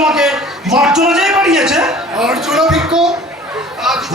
তোমাকে মার্জনা যে পাঠিয়েছে। মার্জনা ভিক্ষ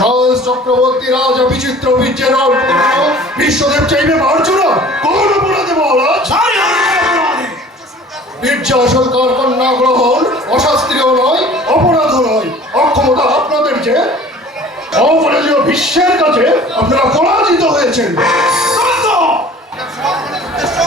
রাজ চক্রবর্তী রাজা বিচিত্র বীর্যের বিশ্বদেব চাইবে মার্জনা? কোন অপরাধে মহারাজ? বীর্য আসলকার কন্যা গ্রহণ অশাস্ত্রীয় নয়, অপরাধও নয়। অক্ষমতা আপনাদের যে অপরাজীয় বিশ্বের কাছে আপনারা পরাজিত হয়েছেন।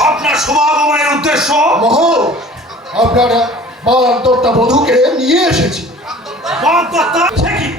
আপনার সমাগমের উদ্দেশ্য? মহল, আপনারা বাগদত্তা বধূকে নিয়ে এসেছি। বাগদত্তা? সে কি?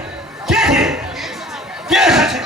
কে এসেছে?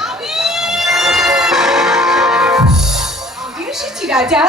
আমি এসেছি রাজা।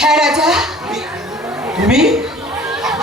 হ্যাঁ রাজা। তুমি?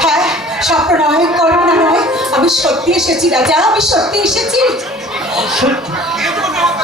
হ্যাঁ, স্বপ্ন নয়, কল্পনা নয়, আমি সত্যি এসেছি রাজা, আমি সত্যি এসেছি।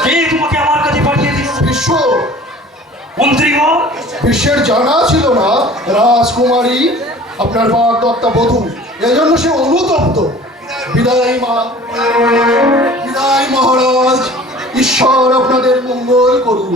কে তোমাকে আমার কাছে পাঠিয়ে দিচ্ছে? বিশ্ব মন্ত্রীগণ? বিশ্বের জানা ছিল না রাজকুমারী আপনার বাগদত্তা বধূ, এজন্য সে অনুতপ্ত। বিদায় মা, বিদায় মহারাজ। ঈশ্বর আপনাদের মঙ্গল করুন,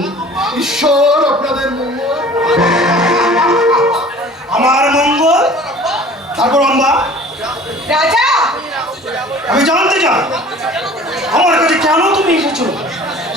ঈশ্বর আপনাদের মঙ্গল। আমার মঙ্গল? তারপর অম্বা রাজা, আমি জানতে চাই আমার কাছে কেন তুমি এসেছো?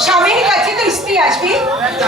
স্বামীর কাছে তো স্ত্রী আসবে,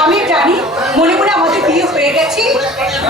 আমি জানি। মনে মনে আমাদের বিয়ে হয়ে গেছে,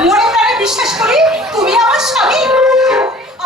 মনে প্রাণে বিশ্বাস করি তুমি আমার স্বামী।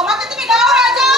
আমাকে তুমি দাও রাজা।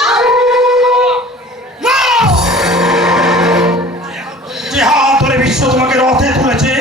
যে হাত ধরে বিশ্ব তোমাকে রথে তুলেছে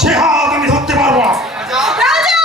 সে হাত আমি ধরতে পারবো না। রাজা,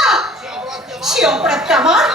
সে অপরাধটা আমার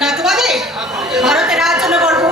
না তোমাদের? ভারতের রাজন্য গর্ব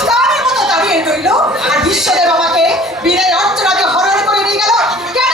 স্থানের মতো দাঁড়িয়ে রইল, আর বিশ্বদেব আমাকে বীরের অর্চনাকে হরণ করে নিয়ে গেল। কেন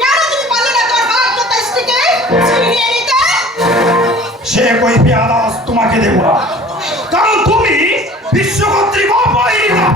কেন তুমি পারলে না তোর বাগদত্তা স্ত্রীকে ছিনিয়ে নিতে? সে কৈফি আদালত তোমাকে দেব না, কারণ তুমি বিশ্ব কর্তৃক অপহৃতা।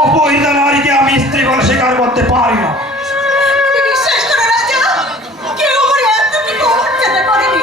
অপহৃতা নারীকে আমি স্ত্রী বলে স্বীকার করতে পারি না। তুমি বিশ্বাস করো রাজা, কেউ আমার এতটুকু অমর্যাদা করেনি।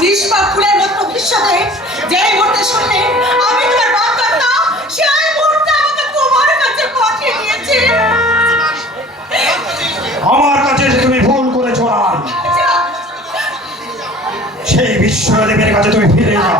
নিষ্পাপ ফুলের মতো বিশ্বদেব যেই মুহূর্তে শুনলে আমি তোমার বাগদত্তা, সেই মুহূর্তে আমাকে তোমার কাছে পাঠিয়ে দিয়েছে। আমার কাছে এসে তুমি ভুল করেছো না, রাজা, সেই বিশ্বদেবের কাছে তুমি ফিরে যাও।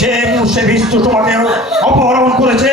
যে মুহূর্তে বিষ্ণু তোমাকে অপহরণ করেছে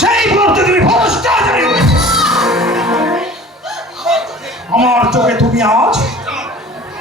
সেই মুহূর্তে তুমি ভ্রষ্টাচারী। আমার চোখে তুমি আজ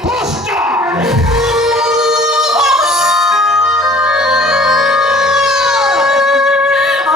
ভ্রষ্টা।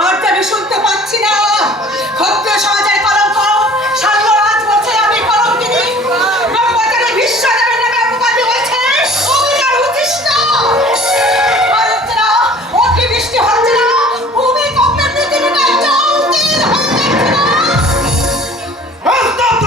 আর তো আমি শুনতে পাচ্ছি না। ক্ষত্রিয় সমাজের কলঙ্ক, সাঙ্গরাজ বলছে আমি কলঙ্কিনী। ব্রহ্মচারী বিশ্বদেবের নামে অপবাদ হয়েছে, অবিচার উচ্ছিষ্ট। আর হচ্ছে না, অতি বৃষ্টি হচ্ছে না, ভূমিকম্পে পৃথিবীটা চলতিল হয়ে যাচ্ছে না। রাজদত্ত!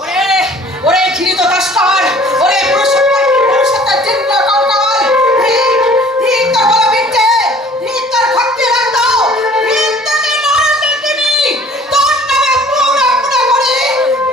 ওরে ওরে ঘৃণিত তস্কর, ওরে পুরুষত্বের চিহ্ন কঙ্কাল, ঠিক তোর বলা বিচ্ছে, ঠিক তোর ক্ষত্রিয় রক্ত, ঠিক তোকে নরকে দিবি, তোর নামে পুরা পুরা করে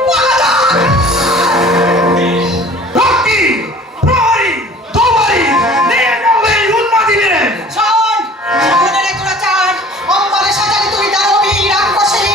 পালা। রকি, প্রহরী, তোমারি, নিয়ে যাও এই উন্মাদিনে। শোন, শোনের দুরাচার, অম্বরে সাজালি তুই দানবী রাক্ষসী।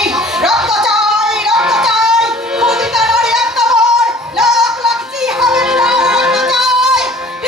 রক্ত চাই, রক্ত চাই, পতিতা নারী আত্মবর, লাখ লাখ জিহাদের রক্ত চাই।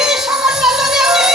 এই সকলটা যদি আমি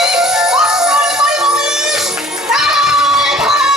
অস্ত্রে পরিবমিস, নারায় ধরে,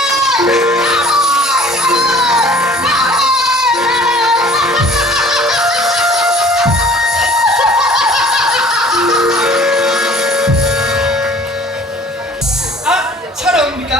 ছাড়ো অম্বিকা,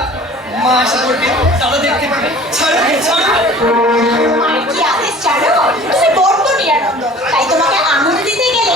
মা এসে পড়বে, দাদা দেখতে পাবে। ছাড়ো ছাড়ো। মায়ের কি আদেশ জানো? তুমি বড্ড নিরানন্দ, তাই তোমাকে আনন্দ দিতে গেলে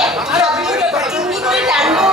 এমনি করে টানবো,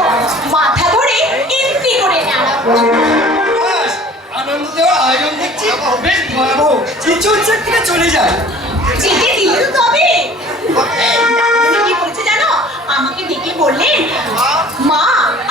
মাথা ধরে এমনি করে নাড়াবো। ব্যাস, আনন্দ দেওয়ার আয়োজন দেখছি বেশ ভয়াবহ। কিছু হচ্ছে থেকে চলে যায়। যেতে দিল তবে উনি কি বলছে জানো? আমাকে ডেকে বললেন, মা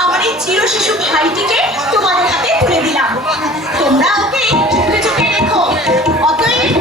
আমার এই চির শিশু ভাইটিকে তোমাদের হাতে তুলে দিলাম, তোমরা ওকে চোখে চোখে রেখো, অতএব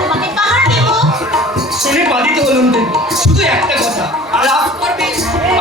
তোমাকে পাহাড় দেবো। শুনে বাধিত হলাম দেবী, শুধু একটা কথা, রাগ করবে।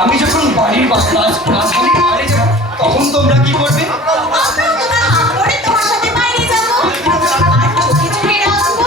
আমি যখন বাড়ির রাজধানী বাইরে যাব, তখন তোমরা কি করবে? আমরাও তোমার হাত ধরে তোমার সাথে বাইরে যাবো, আর চোখে চোখে রাখবো।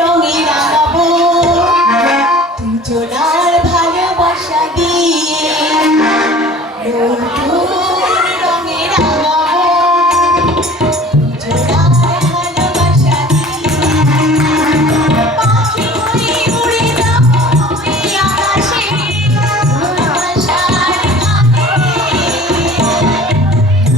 রঙে রাঙাবো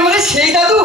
আমাদের সেই দাদু?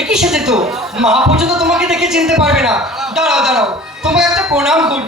একই সাথে তো মা পর্যন্ত তোমাকে দেখে চিনতে পারবে না। দাঁড়াও দাঁড়াও, তোমাকে একটা প্রণাম করি।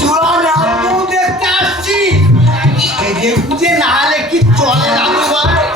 চূড়া রামকেও দেখতে আসছি। সেজে গুজে না হলে কি চলে দাদু ভাই?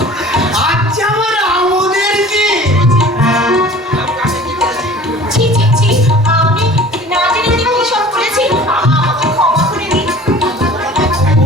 আচ্ছা আমার আমাদের কি ছি ছি ছি, আমি না জেনে কি সব করেছি, আমাকে ক্ষমা করে দিন।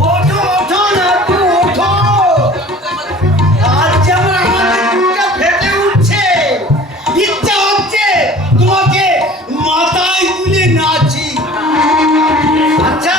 ওঠো ওঠো নাতু ওঠো। আজ আমার আমাদের বুকটা ফেটে উঠছে। ইচ্ছা হচ্ছে তোমাকে মাথায় তুলে নাচি। আচ্ছা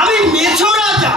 আমি মেছো রাজা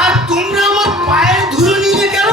আর তোমরা আমার পায়ের ধুলো নিলে কেন?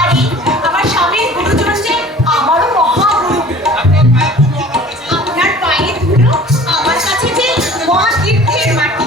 আরে, আমার স্বামীর গুরুজন যে আমারও মহাগুরু। আপনার পায়ে ধুলো আমার কাছে যে মহাতীর্থের মাটি।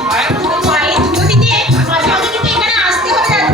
পায়ে ধুলো দিতে আপনাকে কিন্তু এখানে আসতে হবে না।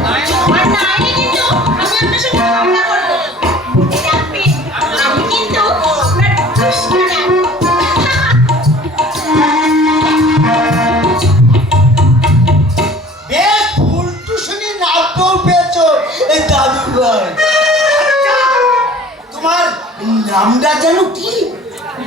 আর না এলে কিন্তু আমি আপনার সঙ্গে ঝগড়া করবো। মনে রাখবেন, আমি কিন্তু আপনার দুশ্মন না। বেশ উল্টো শুনি নাচতেও পেয়েছো এই দাদু ভাই। আচ্ছা, তোমার নামটা যেন কি?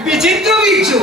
বিচিত্র বিচ্ছু।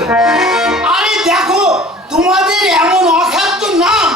আরে দেখো তোমাদের এমন অখাদ্য নাম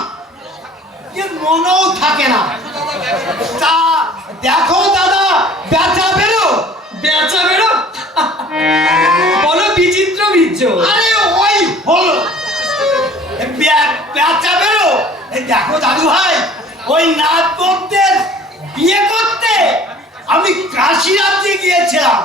যে মনেও থাকে না। তা দেখো দাদা ব্যথা বেরো। বেচা বেরো। বলো বিচিত্র বিচ্ছু। আরে ওই হলো ব্যথা বেরো। এই দেখো দাদু ভাই, ওই নাথদের বিয়ে করতে আমি কাশী রাজ্যে গিয়েছিলাম।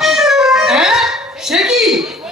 হ্যাঁ, সে কি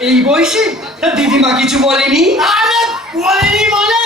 এই বয়সে? তা দিদিমা কিছু বলেনি? আরে বলেনি মানে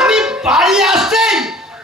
আমি বাড়ি আসতেই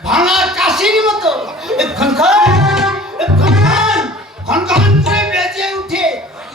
ভাঙা কাশির মতো খনখন করে বেজে উঠে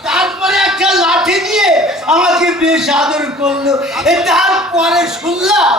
তারপরে একটা লাঠি দিয়ে আমাকে বেশ আদর করলো। তারপরে শুনলাম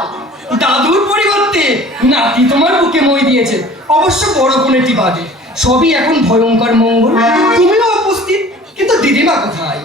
দাদুর পরিবর্তে নাতি তোমার বুকে মই দিয়েছে। অবশ্য বড় কোনেটি বাদে সবই এখন ভয়ঙ্কর মঙ্গল। তুমিও উপস্থিত, কিন্তু দিদিমা কোথায়?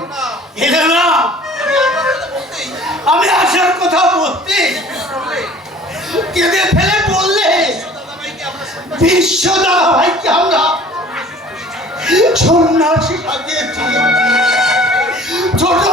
এলো না। আমি আসার কথা বলতে কেঁদে ফেলে বললে বিশ্বদা ভাইকে আমরা সন্ন্যাসী সাজিয়েছি। ছোট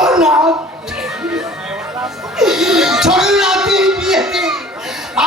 নাতির বিয়েতে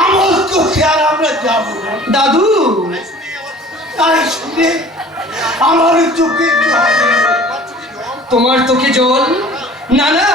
আমল করতে আর আমরা যাবো না। দাদু, তাই শুনে আমার চোখে জল। তোমার চোখে জল? না না,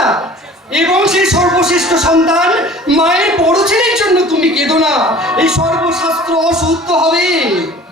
এবং সেই সর্বশ্রেষ্ঠ সন্তান মায়ের বড় ছেলের জন্য তুমি কেঁদো না। এই সর্বশাস্ত্র অশুদ্ধ হবে।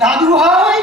দাদু ভাই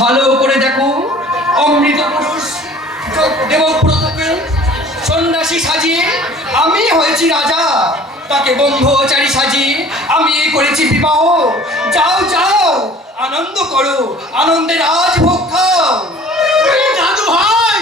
ভালো করে দেখো, অমৃত পুরুষ দেবব্রতকে সন্ন্যাসী সাজিয়ে আমি হয়েছি রাজা, তাকে ব্রহ্মচারী সাজিয়ে আমি করেছি বিবাহ। যাও যাও, আনন্দ করো, আনন্দের আজ ভোগ খাও। দাদু ভাই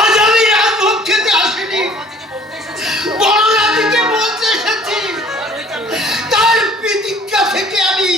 আজ আমি রাজভোগ খেতে আসিনি, বড় রানীকে বলতে এসেছি। তার প্রতিজ্ঞা থেকে আমি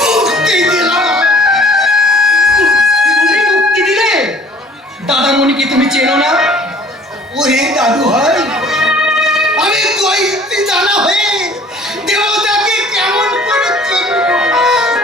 মুক্তি দিলাম। তুমি মুক্তি দিলে? দাদামণিকে তুমি চেনো না? ওরে দাদু ভাই, আমি দৈত্যী জানা হয়ে দেবতাকে কেমন করে চিনব?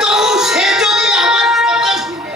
তো সে যদি আমার কথা শুনে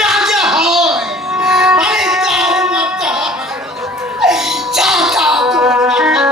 রাজা হয়, আরে তার মাথা চাকা তো। দাদু,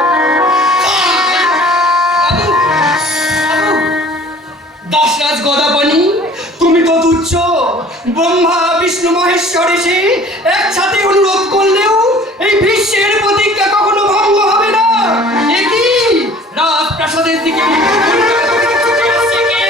দাদু, দাসরাজ গদাপাণি, তুমি তো তুচ্ছ। ব্রহ্মা বিষ্ণু মহেশ্বর এসে একসাথে অনুরোধ করলেও এই বিশ্বের প্রতিজ্ঞা কখনো ভঙ্গ হবে না। একই রাজপ্রাসাদের দিকে ছুটে আসছে কে?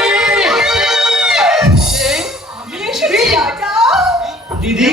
আমি এসেছি রাজা। দিদি,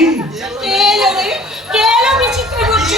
কে এলো রে? কে এলো বিচিত্র গুচ্ছ?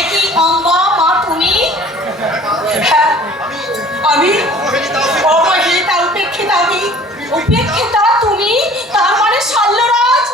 একই অম্বা মা তুমি? হ্যাঁ, আমি অবহেলিতা উপেক্ষিতা। আমি উপেক্ষিতা তুমি? তার মানে শল্যরাজ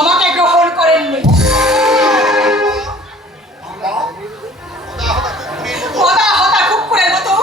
আমাকে গ্রহণ করেননি। হতা হতা কুকুরের মতো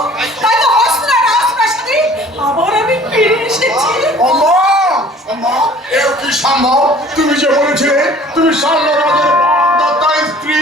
তাই তো হস্তা রাজপ্রাসাদে আবার আমি ফিরে এসেছি। এও কি সম্ভব? তুমি যে বলেছিলে তুমি শাল্য রাজের দত্তার স্ত্রী,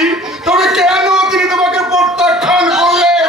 তবে কেন তিনি তোমাকে প্রত্যাখ্যান করলেন?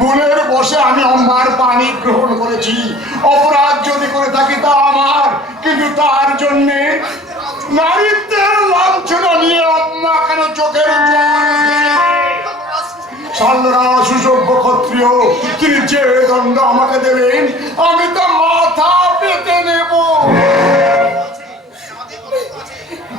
ভুলের বসে আমি অম্মার পানি গ্রহণ করেছি। অপরাধ যদি করে থাকি তা আমার, কিন্তু তার জন্যে নারীত্বের লাঞ্ছনা নিয়ে অম্মা কেন চোখের সালরা সুসভ্য ক্ষত্রিয়, তিনি যে দণ্ড আমাকে দেবেন আমি তো মাথা পেতে নেব।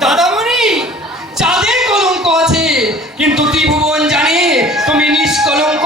দাদামণি, চাঁদে কলঙ্ক আছে, কিন্তু ত্রিভুবন জানে তুমি নিষ্কলঙ্ক।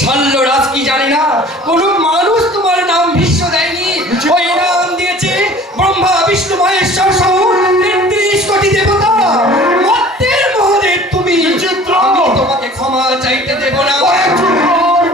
শল্যরাজ কি জানে না কোন মানুষ তোমার নাম ভীষ্ম দেয়নি? ওই নাম দিয়েছে ব্রহ্মা বিষ্ণু মহেশ্বর সহ ৩৩ কোটি দেবতা। মর্তের মহাদেব তুমি, আমি তোমাকে ক্ষমা চাইতে দেব না।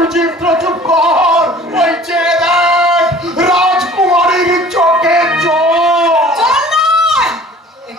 বিচিত্র চুপ কর, ওই যে দেখ রাজকুমারীর চোখে চোখ।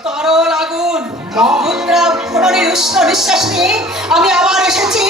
তরল আগুন মুদ্রা ফোড়নের উষ্ণ নিঃশ্বাস নিয়ে আমি আবার এসেছি।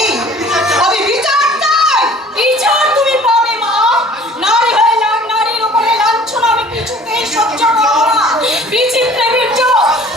আমি বিচার চাই। বিচার তুমি পাবে মা। নারী হয়ে নারীর উপরে লাঞ্ছনা আমি কিছুতেই সহ্য করব না। বিচিত্র বীর্য,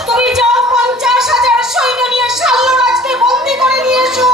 তুমি যাও ৫০,০০০ সৈন্য নিয়ে শাল্যরাজকে বন্দী করে নিয়ে এসো।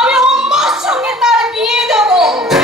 আমি অম্মার সঙ্গে তার বিয়ে দেব।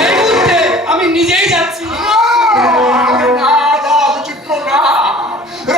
এই মুহূর্তে আমি নিজেই যাচ্ছি।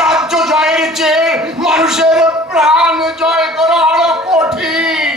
রাজ্য জয়ের চেয়ে মানুষের প্রাণ জয় করা আরো কঠিন।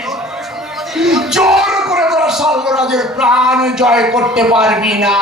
জোর করে তোরা শাল্যরাজের প্রাণ জয় করতে পারবি না।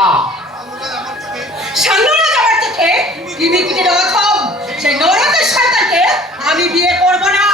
শাল্যরাজ আমার থেকে টিভি কিনে দেওয়া থাম। সেই নরকের শয়তানকে আমি বিয়ে করব না।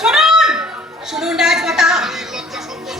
শুনুন, শুনুন রাজমাতা,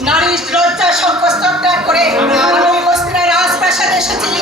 নারী লজ্জা সংকোচ ত্যাগ করে আমি বস্তিরা রাজপ্রাসাদে এসেছি।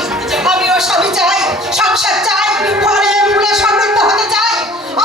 আমিও স্বামী চাই, সংসার চাই, ফলে ফুলে সমৃদ্ধ হতে চাই।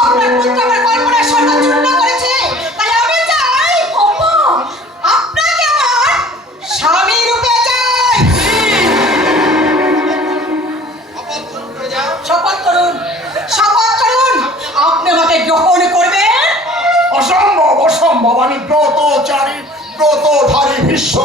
আপনার পুত্র আমার কল্পনার সন্তান চূর্ণ করেছে, তাই আমি চাই আপনাকে আমার স্বামী রূপে চাই। শপথ করুন, শপথ করুন, আপনি আমাকে গ্রহণ করবেন। অসম্ভব, অসম্ভব। আমি ব্রতচারী ব্রতধারী ভীষ্ম,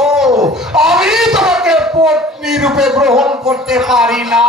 আমি তোমাকে পত্নী রূপে গ্রহণ করতে পারি না।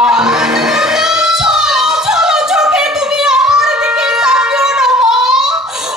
চলো, চলো, চোখে তুমি আমার দিকে তাকিও না মা।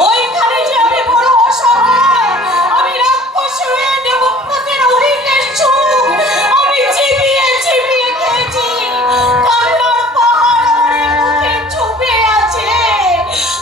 ওইখানে যে আমি বড় অসহায়, আমি রাক্ষস হয়ে দেবপ্রতির অহিতের সুখ আমি চিবিয়ে চিবিয়ে খেয়েছি। কান্নার পাহাড় আমার মুখে চুপে আছে।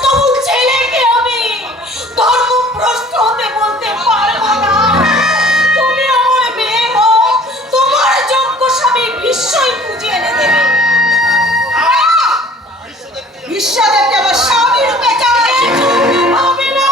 তবু ছেলেকে আমি ধর্মভ্রষ্ট হতে বলতে পারবো না। তুমি আমার মেয়ে হও, তোমার যোগ্য স্বামী বিশ্বই খুঁজে এনে দেবে। বিশ্বদেবকে আমার স্বামী রূপে চাই। হবে না,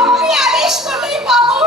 আপনি আদেশ করলেই পাবো।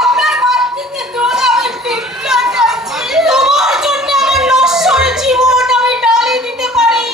আপনার মাতৃকে দোল আমি ভিক্ষা চাইছি। তোমার জন্য আমার নশ্বর জীবন আমি ডালি দিতে পারি,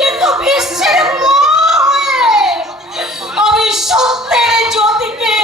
কিন্তু বিশ্বের মা হয়ে আমি সত্যের জ্যোতিকে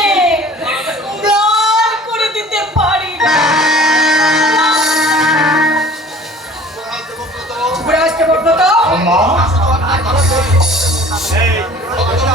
ম্লান করে দিতে পারি না। যুবরাজ দেবব্রত,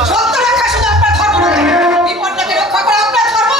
সত্য রক্ষা শুধু আপনার ধর্ম নয়, বিপন্নকে রক্ষা করা আপনার ধর্ম।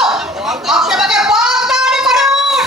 আপনি আমাকে বাগদান করুন।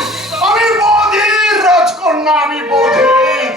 আমি বধির রাজকন্যা, আমি বধির।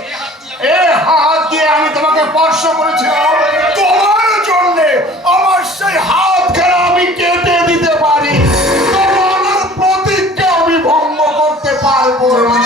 এ হাত দিয়ে আমি তোমাকে স্পর্শ করেছিলাম তোমার জন্য। আমার সেই হাত খেলা আমি কেটে দিতে পারি, তোমার প্রতিজ্ঞা আমি ভঙ্গ করতে পারবো না।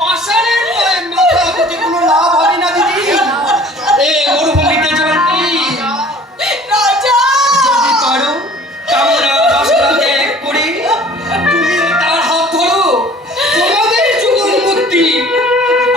পাষাণের ভয়ে মাথা পেতে কোনো লাভ হবে না দিদি। এই মরুভূমিতে চলতি রাজা, যদি পারো কামনা বাসনা ত্যাগ করে তুমি তার হাত ধরো, তোমাদের জীবন মুক্তি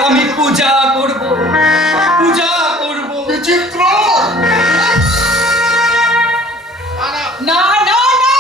আমি পূজা করব, পূজা করব। বিচিত্র, না না না,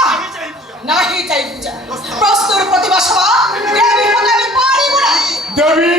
নাহি চাই পূজা। প্রস্তুর প্রতিমা সভা দেবী হতে আমি পারিব না। দেবী,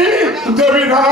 দেবী না,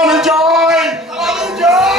আমি যাই, আমি যাই।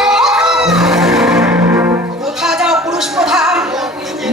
কোথা যাও পুরুষ প্রধান,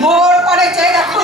মোর পারে চেয়ে দেখো।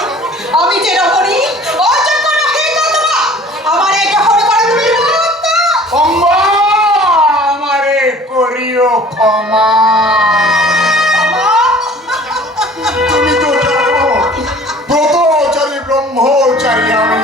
আমি যে রমণী, অযোগ্য নহি কতবা। আমার এই গ্রহণ করে তুমি মুক্ত। অম্মা, আমারে করিও ক্ষমা। তুমি তো জানো ব্রতচারী ব্রহ্মচারী আমি।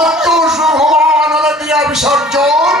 আত্মসুভমান দিয়া বিসর্জন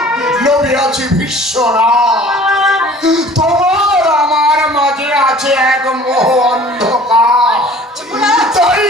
লভিয়াছি ভীষ্মরা। তোমার আমার মাঝে আছে এক মোহ অন্ধকার, তাই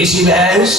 ঋষি ব্যাস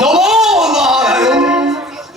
নমো নারায়ণ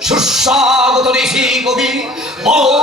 সুস্বাগত ঋষি কবি বলো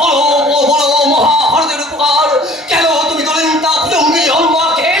বলো বলো মহাভারতের উপকার কেন তুমি দলিতা ফুলঙ্গি অম্বাকে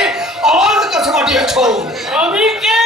আমার কাছে পাঠিয়েছ আমি কে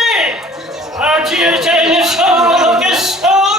পাঠিয়েছেন সর্বলোকেশ্বর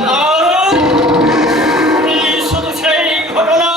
নারদ আমি শুধু সেই ঘটনা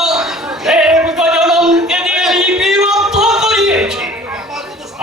দেব গজননকে দিয়ে লিপিবদ্ধ করিয়েছি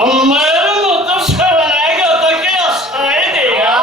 আমার মতো শরণাগতকে আশ্রয় দেয়া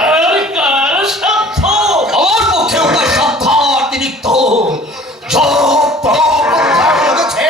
আর কার সাধ্য আমার পক্ষে ওটা সাধ্যাতিরিক্ত লেগেছে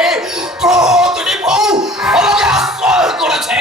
ক্রোধনী বউ আমাকে আশ্রয় করেছে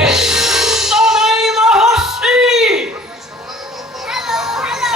তবেই মহর্ষি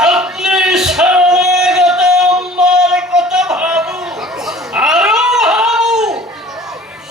আপনি শরণাগত আমার কথা ভাবু আরো ভাবু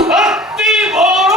শক্তি বড়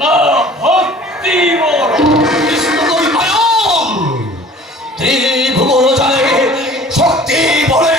না ভক্তি বড় বিষ্ণুকবি ভয়ং ত্রিভুবন জানে শক্তি বলে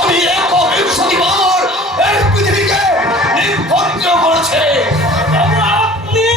আমি একবিংশতিবার এই পৃথিবীকে নির্ভদ্র করেছে তবে আপনি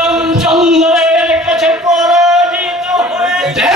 শ্রীরামচন্দ্রের কাছে পরাজিত হয়েছে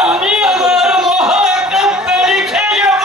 আমি আমার মহাকাব্যে লিখে যাব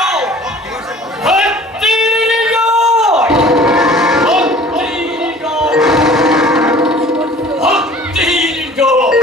ভক্তির জয় ভক্তির জয় ভক্তির জয়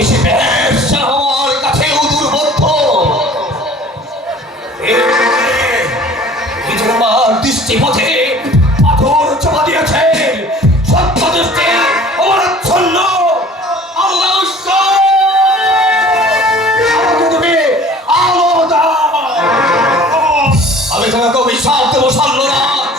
ঋষি ব্যাস আমার কাছে দুর্বোধ্য আমার দৃষ্টিপথে পাথর চাপা দিয়েছে সত্য দৃষ্টি আমার ছন্ন আমি তোমাকে অভিশাপ দেবো সাল্লরাজ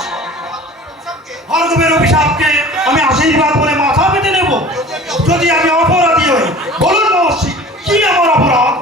ভার্গবের অভিশাপকে আমি আশীর্বাদ বলে মাথা পেতে নেব যদি আমি অপরাধী হই বলুন মহর্ষি কি আমার অপরাধ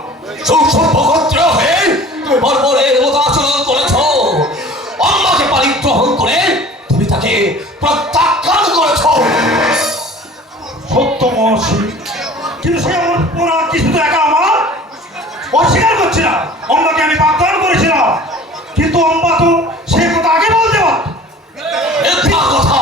সুসভ্যগোত্র হয়ে তুমি বর্বরের মতো আচরণ করেছ অন্যকে পরিগ্রহণ করে তুমি তাকে প্রত্যাখ্যান করেছ সত্য মহর্ষি কিন্তু সে অপরাধ কিছু তো একা আমার অস্বীকার করছি না অম্বাকে আমি বাগদান করেছিলাম কিন্তু অম্বা তো সে কথা আগে বলতে পারত মিথ্যা কথা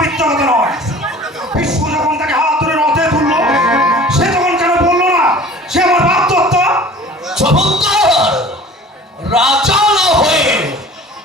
মিথ্যা কথা নয় বিশ্ব যখন তাকে হাত ধরে রথে তুললো সে তখন কেন বললো না সে আমার বাপ দত্তা চমৎকার রাজা না হয়ে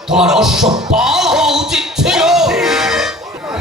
তোমার অশ্বপাল হওয়া উচিত ছিল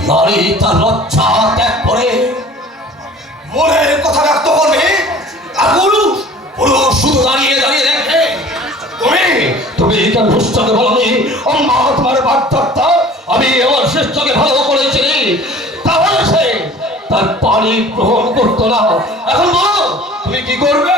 নারী তার লজ্জা ত্যাগ করে মনের কথা ব্যক্ত করবে আর পুরুষ পুরুষ শুধু দাঁড়িয়ে দাঁড়িয়ে দেখে তুমি তার ভূষকে বলনি অম্মা তোমার বাগদত্তা আমি আমার শ্রেষ্ঠকে ভালো করেছি তাহলে সে তার পানি গ্রহণ করতো না এখন বলো তুমি কি করবে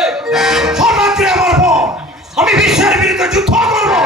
সর্বাগ্রে আমার পর আমি বিশ্বের বিরুদ্ধে যুদ্ধ করবো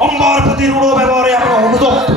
অম্বার প্রতি রূঢ় ব্যবহারে আমরা অনুতপ্ত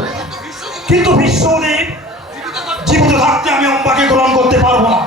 কিন্তু বিশ্বদেব জীবিত থাকতে আমি অম্বাকে গ্রহণ করতে পারবো না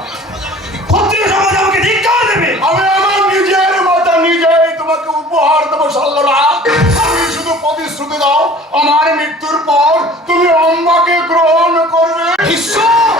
ক্ষত্রিয় সমাজ আমাকে ধিক্কার দেবে আমি আমার নিজের মাতা নিজেই তোমাকে উপহার দেবো সাল্লরাজ আমি শুধু প্রতিশ্রুতি দাও আমার মৃত্যুর পর তুমি অম্বাকে গ্রহণ করবে ঈশ্বর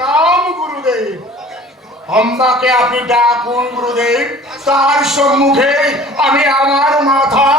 রাম গুরুদেব অম্বাকে আপনি ডাকুন গুরুদেব তার সম্মুখে আমি আমার মাথা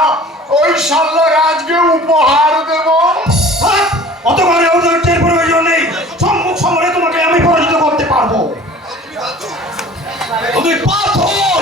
ওই সাল্লরাজকে উপহার দেব থাক, অতবারে ঔদার্যের প্রয়োজন নেই সম্মুখ সমরে তোমাকে আমি পরাজিত করতে পারবো তুমি পাথর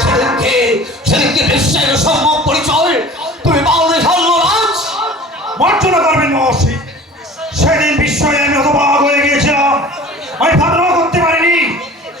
সেদিনকে বিশ্বের সম্ভব পরিচয় তুমি বাংলাদেশ সাল্লরাজ মার্জনা করবেন মহর্ষি সেদিন বিস্ময়ে আমি হতবাক হয়ে গিয়েছিলাম আমি ভাবনা করতে পারিনি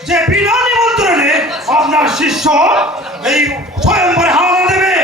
যে বিনা নিমন্ত্রণে আপনার শিষ্য এই স্বয়ংবরে হানা দেবে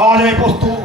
আজ আমি প্রস্তুত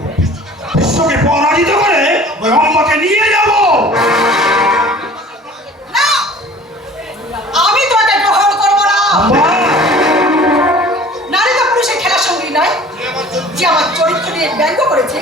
বিশ্বকে পরাজিত করে ওই অম্বাকে নিয়ে যাব না আমি তোমাকে গ্রহণ করবো না অম্বা, নারী তো পুরুষের খেলার সঙ্গী নয় যে আমার চরিত্র নিয়ে ব্যঙ্গ করেছে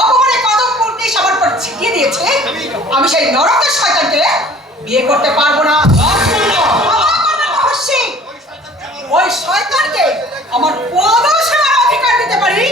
অপমানে কদম পূর্ণিশ আমার পর ছিটিয়ে দিয়েছে আমি সেই নরকের শয়তানকে বিয়ে করতে পারবো না ক্ষমা করবেন মহর্ষি। ওই শয়তানকে আমার পদ সেবার অধিকার দিতে পারি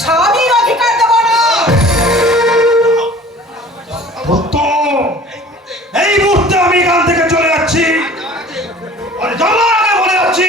স্বামীর অধিকার দেব না উত্তম, এই মুহূর্তে আমি এখান থেকে চলে যাচ্ছি আর যাওয়ার আগে বলে যাচ্ছি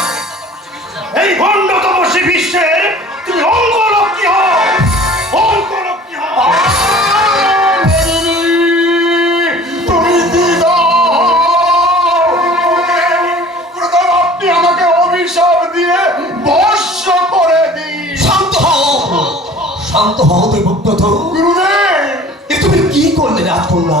শান্ত হও দেবব্রত। গুরুদেব, এ তুমি কি করলে রাজকন্যা?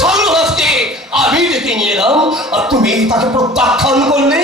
স্বর্ণরাজকে আমি ডেকে নিয়ে এলাম আর তুমি তাকে প্রত্যাখ্যান করলে।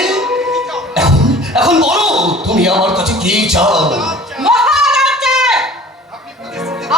এখন এখন বলো তুমি আমার কাছে কি চাও? মহারাজা,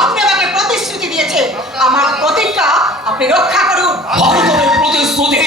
আপনি আমাকে প্রতিশ্রুতি দিয়েছে, আমার প্রতিজ্ঞা আপনি রক্ষা করুন। ভারতের প্রতিশ্রুতি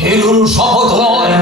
ভেলুর শপথ নয়,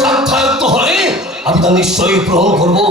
সাক্ষাৎ হলে আমি তা নিশ্চয়ই পূরণ করবো।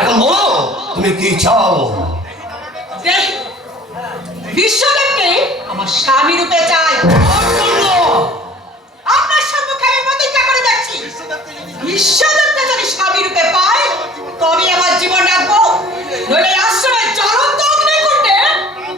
এখন বলো তুমি কি চাও? দেখ, বিশ্বদেবকে আমার স্বামী রূপে চাই। আপনার সম্মুখে আমি প্রতিজ্ঞা করে যাচ্ছি, বিশ্বদেবকে যদি স্বামী রূপে পাই তবে আমার জীবন রাখবো, নইলে আশ্রমের জ্বলন্ত অগ্নিকুণ্ডে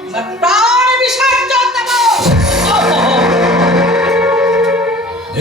আমার প্রাণ বিসর্জন দেবো।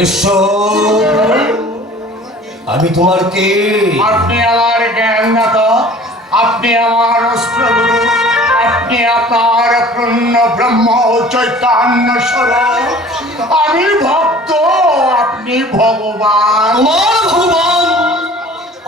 ঈশ্বর, আমি তোমার কে? আপনি আমার জ্ঞানদাতা, আপনি আমার অস্ত্রগুরু, আপনি আপনার পূর্ণ ব্রহ্ম চৈতন্য স্বরূপ। আমি ভক্ত, আপনি ভগবান। তোমার ভগবান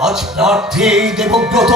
আজ প্রার্থী দেবব্রত।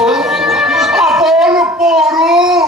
আপন পুরুষ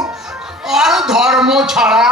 আর ধর্ম ছাড়া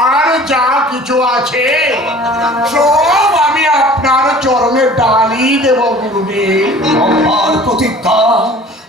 আর যা কিছু আছে সব আমি আপনার চরণে ডালি দেব গুরুদেব। আমার প্রতিজ্ঞা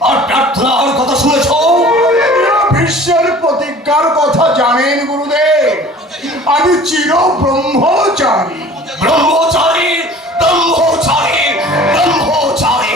আর প্রার্থনার কথা শুনেছ? বিশ্বের প্রতিজ্ঞার কথা জানেন গুরুদেব, আমি চির ব্রহ্মচারী। ব্রহ্মচারী, ব্রহ্মচারী, ব্রহ্মচারী।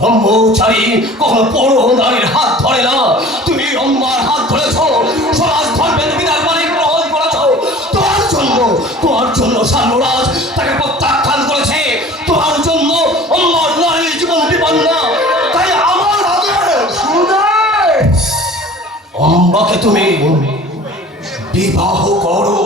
ব্রহ্মচারী কখনো পড়ো নারীর হাত ধরে না। তুমি অম্মার হাত ধরেছ, সমাজ ধর্মের বিধান মালিক গ্রহণ করেছ। তোমার জন্য স্বর্ণরাজ তাকে প্রত্যাখ্যান করেছে। তোমার জন্য অম্মার নারীর জীবন বিপন্ন। তাই আমার আদেশ, গুরুদেব, অম্বাকে তুমি বিবাহ করো।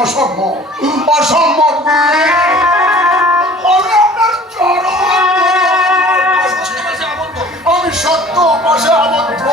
অসম্ভব, অসম্ভব গুরুদেব। আমি আপনার চরণ আমি সত্য পাশে আবদ্ধ,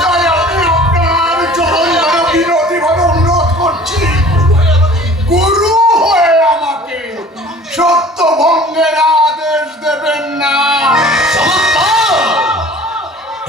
তাই আমি আপনার চরণ বিরোধী ভাবে অনুরোধ করছি, গুরু হয়ে আমাকে সত্য ভঙ্গের আদেশ দেবেন না। চমৎকার!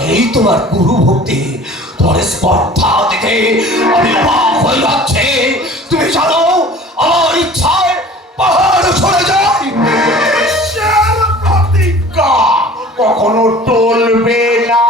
এই তোমার গুরু ভক্তি, তোমার স্পর্ধা দেখে আমি অবাক হয়ে যাচ্ছে। তুমি জানো আমার ইচ্ছায় পাহাড় সরে যায়। ঈশ্বর প্রতিজ্ঞা কখনো টলবে না।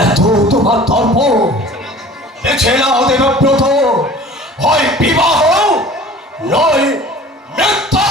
এত তোমার ধর্ম, বেছে নাও দেবব্রত, হয় বিবাহ নয় মৃত্যু।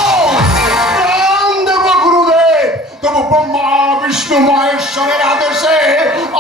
প্রাণ দেব গুরুদেব, তবু ব্রহ্মা বিষ্ণু মহেশ্বরের আদেশে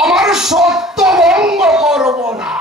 আমার সত্য ভঙ্গ করব না।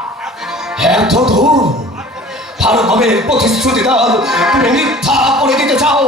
এত দূর ভারতের প্রতিশ্রুতি দাও তুমি মিথ্যা করে দিতে চাও।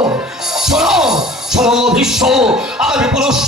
শোনো শোনো বিশ্ব, আগামী পুরুষ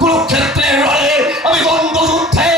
কুরুক্ষেত্রের লড়াইয়ে আমি দ্বন্দ্বযুদ্ধে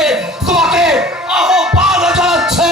তোমাকে আহ্বান জানাচ্ছি।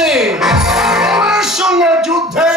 আমার সঙ্গে যুদ্ধে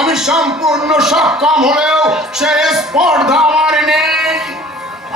আমি সম্পূর্ণ সক্ষম হলেও সেই স্পর্ধা আমার নেই।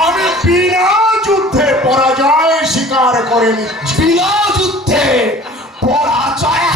আমি বিনা যুদ্ধে পরাজয় স্বীকার করে নিচ্ছি। বিনা যুদ্ধে পরাজয়?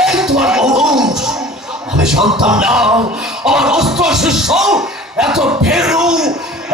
এই তোমার পৌরুষ, আমি জানতাম না আমার অস্ত্র শিষ্য এত ভেরু,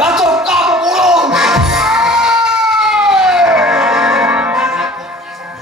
এত কাপুরুষ।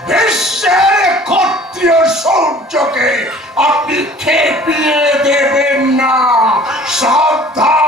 বিশ্বের ক্ষত্রিয় সৌর্যকে আপনি খেপিয়ে দেবেন না। সাবধান।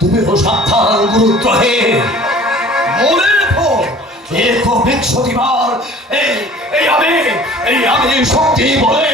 তুমিও সাবধান গুরুদ্রোহে। মনে রেখো, দেখো বৃহস্পতিবার এই আমি শক্তি বলে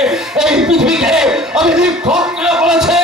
এই পৃথিবীকে আমি নিক্ষত্র করেছে।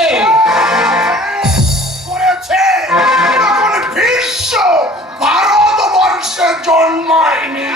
এখন বিশ্ব ভারতবর্ষে জন্মায়নি।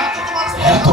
এত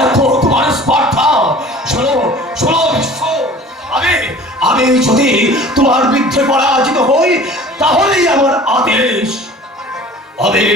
এত তোমার স্পর্ধা। শোনো শোনো বিশ্ব, আমি যদি তোমার বিরুদ্ধে পরাজিত হই তাহলেই আমার আদেশ, আমি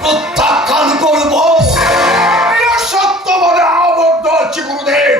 প্রত্যাখ্যান করব। সত্য বলে আবদ্ধ হচ্ছি গুরুদেব,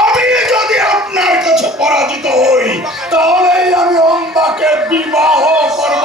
আমি যদি আপনার কাছে পরাজিত হই তাহলেই আমি অম্বাকে বিবাহ করব।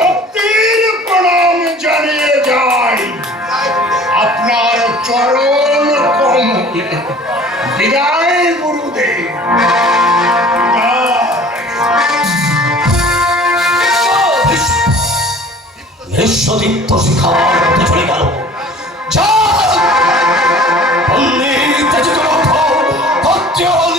ভক্তির প্রণাম জানিয়ে যাই, আপনার চরণ কমল। বিদায় গুরুদেব। বিশ্বদীপ্ত শিখার মতো চলে গেল।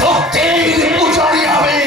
শক্তির পূজারি আমি,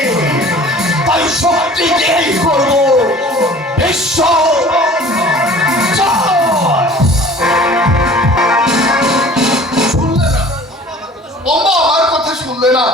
তাই শক্তিকেই করব বিশ্ব জয়। শুনলে না অম্মা, আমার কথা শুনলে না।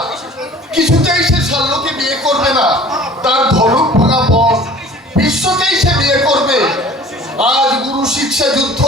কিছুতেই সে শাল্যকে বিয়ে করবে না। তার ধনুক ভাঙা বন, বিশ্বকেই সে বিয়ে করবে। আজ গুরু শিক্ষা যুদ্ধ,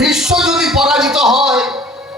বিশ্ব যদি পরাজিত হয়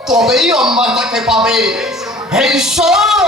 তবেই অম্মা তাকে পাবে। হে ঈশ্বর,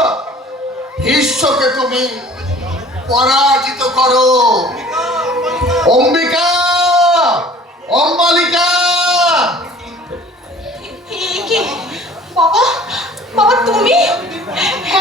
বিশ্বকে তুমি পরাজিত করো। অম্বিকা, অম্বালিকা। কি বাবা, বাবা তুমি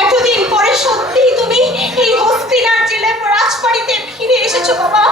এতদিন পরে সত্যি তুমি এই হস্তিনার জেলার রাজবাড়িতে ফিরে এসেছো বাবা।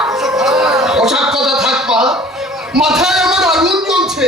ওসব কথা থাকবা, মাথায় আমার আগুন জ্বলছে।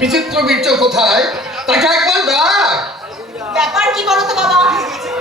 বিচিত্র বীর্য কোথায়, তাকে একবার ডাক। ব্যাপার কি বলো তো বাবা,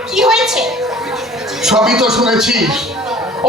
কি হয়েছে? সবই তো শুনেছিস।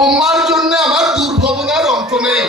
অম্মার জন্য আমার দুর্ভাবনার অন্ত নেই।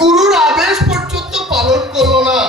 গুরুর আদেশ পর্যন্ত পালন করলো না।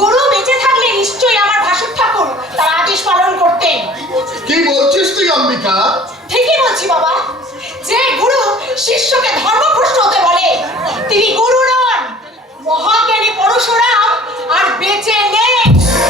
গুরু বেঁচে থাকলে নিশ্চয়ই আমার ভাসুর ঠাকুর তার আদেশ পালন করতেন। কি বলছিস তুই অম্বিকা? ঠিকই বলছি বাবা। যে গুরু শিষ্যকে ধর্মভ্রষ্ট হতে বলে তিনি গুরু নন। মহাজ্ঞানী পরশুরাম আর বেঁচে নেই।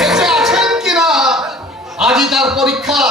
বেঁচে আছেন কিনা আজই তার পরীক্ষা।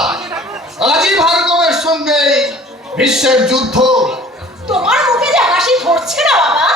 আজই ভার্গবের সঙ্গে বিশ্বের যুদ্ধ। তোমার মুখে যে হাসি ধরছে না বাবা।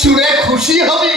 শুনে খুশি হবি,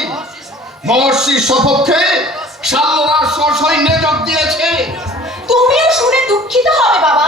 মহর্ষির সপক্ষে শাল্যরা সসৈন্যে যোগ দিয়েছে। তুমিও শুনে দুঃখিত হবে বাবা।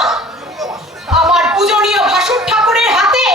আমার পূজনীয় ভাসুর ঠাকুরের হাতে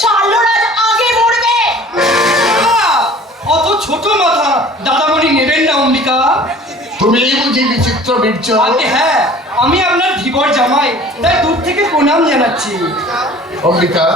শাল্যরাজ আগে মরবে। অত ছোট মাথা দাদামণি নেবেন না অম্বিকা। তুমি বুঝি বিচিত্র বীর্য? আগে হ্যাঁ, আমি আপনার ধীবর জামাই, তাই দূর থেকে প্রণাম জানাচ্ছি। অম্বিকা,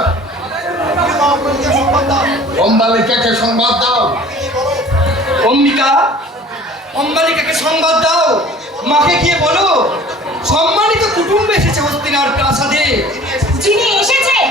অম্বালিকাকে সংবাদ দাও। অম্বিকা, অম্বালিকাকে সংবাদ দাও। মাকে গিয়ে বলো সম্মানিত কুটুম্ব এসেছে হস্তিনার প্রাসাদে। যিনি এসেছেন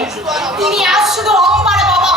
তিনি আজ শুধু অম্বার বাবা,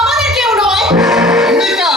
আমাদের কেউ নয়। অম্বিকা,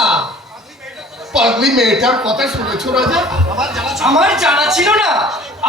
পাগলি মেয়েটার কথা শুনেছো রাজা? আমার জানা ছিল না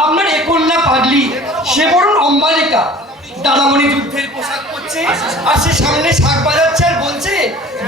আপনার এ কন্যা পাগলি, সে বরং অম্বালিকা। দাদামণি যুদ্ধের পোশাক পরছে আর সে সামনে শাক বাজাচ্ছে আর বলছে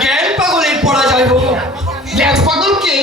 জ্ঞান পাগলের পরাজয় হোক। গ্যাস পাগল কে?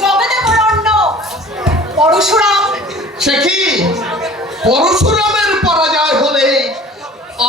জগতে বরণ্য পরশুরাম। সে কি? পরশুরামের পরাজয় হলে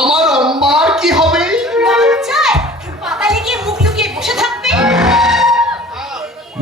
আমার অম্বার কি হবে? লজ্জায় পাতালে গিয়ে মুখ লুকিয়ে বসে থাকবে।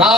না,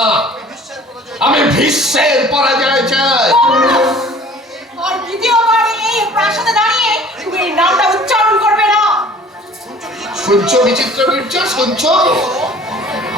আমি ভীষ্মের পরাজয় চাই। আর দ্বিতীয়বার এই প্রাসাদে দাঁড়িয়ে তুমি এই নামটা উচ্চারণ করবে না। শুনছো বিচিত্র বীর্য, শুনছো?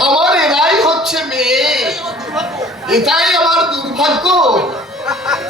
আমার এরাই হচ্ছে মেয়ে, এটাই আমার দুর্ভাগ্য।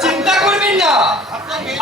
চিন্তা করবেন না,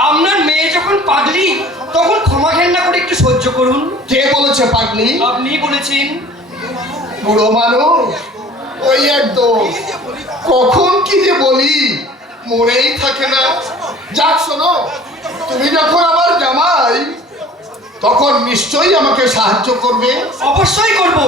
আপনার মেয়ে যখন পাগলি তখন ক্ষমা ঘেন্না করে একটু সহ্য করুন। কে বলেছে পাগলি? আপনি বলেছেন। বুড়ো মানুষ, ওই একদম কখন কি যে বলি মনেই থাকে না। যাক শোনো, তুমি যখন আমার জামাই তখন নিশ্চয়ই আমাকে সাহায্য করবে। অবশ্যই করব,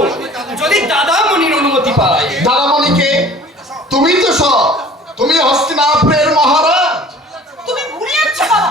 যদি দাদামণির অনুমতি পাই। দাদামণিকে? তুমি তো সব, তুমি হস্তিনাপুরের মহারাজ। তুমি ভুলে যাচ্ছ বাবা,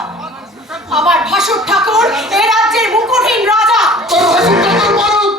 আমার ভাসুর ঠাকুর এই রাজ্যের মুকুটহীন রাজা। তোর ভাসুরটা তোর মরুক।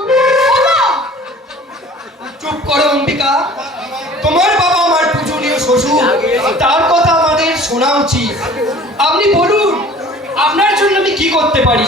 বাবা, চুপ করো অম্বিকা। তোমার বাবা আমার পূজনীয় শ্বশুর, তার কথা আমাদের শোনা উচিত। আপনি বলুন আপনার জন্য আমি কি করতে পারি।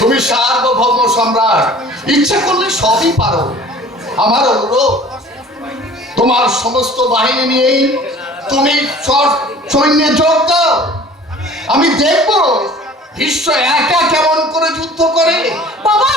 তুমি সার্বভৌম সম্রাট, ইচ্ছা করলে সবই পারো। আমার অনুরোধ, তোমার সমস্ত বাহিনী নিয়েই তুমি সৈন্যে যোগ দাও। আমি দেখবো বিশ্ব একা কেমন করে যুদ্ধ করে। বাবা,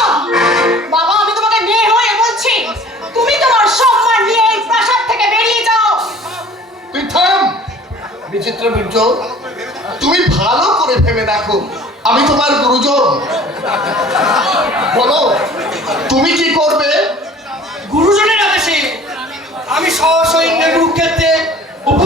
বাবা আমি তোমাকে মেয়ে হয়ে বলছি, তুমি তোমার সম্মান নিয়ে এই প্রাসাদ থেকে বেরিয়ে যাও। তুই থাম বিচিত্র বীর্য, তুমি ভালো করে ভেবে দেখো, আমি তোমার গুরুজন। বলো তুমি কি করবে? গুরুজনের আদেশ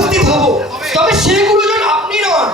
উপস্থিত হব, তবে সে গুরুজন আপনি নন,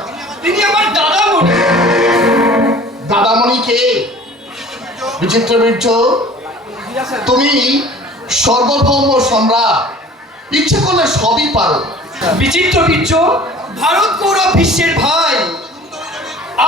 তিনি আমার দাদামণি। দাদামণি কে? বিচিত্র বীর্য, তুমি সর্বভৌম সম্রাট, ইচ্ছে করলে সবই পারো। বিচিত্র বীর্য, ভারত গৌরব বিশ্বের ভাই,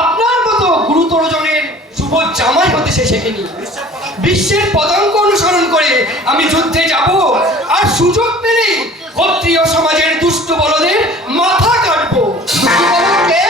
আপনার মতো গুরুতর জনের শুভ জামাই হতে সে শেখেনি। বিশ্বের পদাঙ্ক অনুসরণ করে আমি যুদ্ধে যাব, আর সুযোগ পেলে ক্ষত্রিয় সমাজের দুষ্ট বলদের মাথা কাটবো। কে?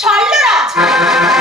শৈলরাজ,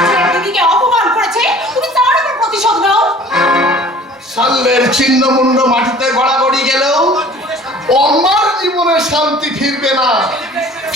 যে দিদিকে অপমান করেছে তুমি তার উপর প্রতিশোধ নাও। শাল্যের ছিন্ন মুন্ড মাটিতে গড়াগড়ি গেলেও আমার জীবনে শান্তি ফিরবে না।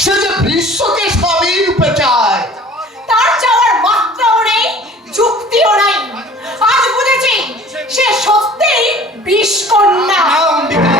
সে যে বিশ্বকে স্বামী রূপে চায়। তার চাওয়ার মাত্রাও নেই, যুক্তিও নাই। আজ বুঝেছি সে সত্যিই বিষকন্যা। না অম্বিকা,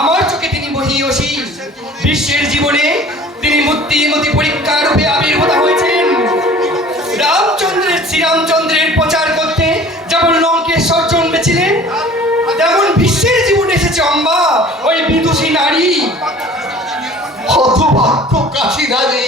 আমার চোখে তিনি মহীয়সী। বিশ্বের জীবনে তিনি মূর্তিমতি পরীক্ষা রূপে আবির্ভূত হয়েছেন। শ্রীরামচন্দ্রের প্রচার করতে যেমন লঙ্কেশ্বর জন্মেছিলেন, তেমন বিশ্বের জীবনে এসেছে অম্বা, ওই বিদুষী নারী। হতভাগ্য কাশীরাজে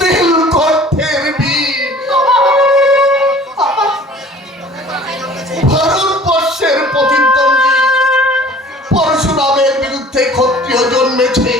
নীলকণ্ঠের বীর, ভারতবর্ষের প্রতিদ্বন্দ্বী পরশুরামের বিরুদ্ধে ক্ষত্রিয় জন্মেছে।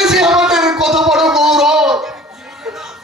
এ যে আমাদের কত বড় গৌরব,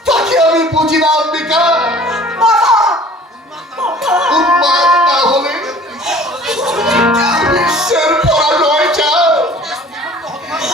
তাকে আমি বুঝি না অম্বিকা। উন্মাদ না হলে বিশ্বের পরাজয় চায়,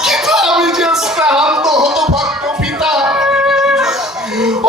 কিন্তু আমি যে শ্রান্ত হতভাগ্য পিতা,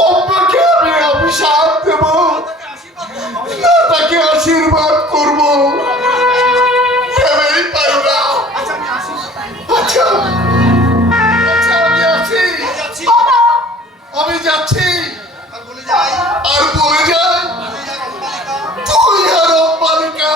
অম্বাকে আমি অভিশাপ দেব না তাকে আশীর্বাদ করব, ভেবেই পাই না। আচ্ছা আচ্ছা, আমি আছি, আমি যাচ্ছি। আর বলে যাই, তুই আর অম্বালিকা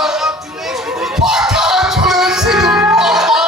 পাখা ঝুলেছিল, পাখা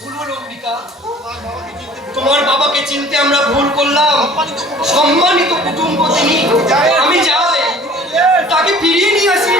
ভুল হলো অম্বিকা, তোমার বাবাকে চিনতে আমরা ভুল করলাম। সম্মানিত কুটুম্ব তিনি, আমি যাই, তাকে ফিরিয়ে নিয়ে আসি।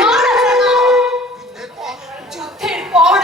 যুদ্ধের পর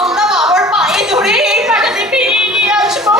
আমরা বাবার পায়ে ধরে এই পাটাতে ফিরিয়ে নিয়ে আসবো।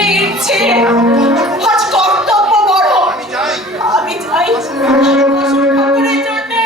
এই ইচ্ছে আজ কর্তব্য বড়। আমি চাই ঠাকুরের জন্যে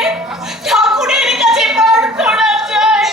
ঠাকুরের কাছে প্রার্থনা চাই,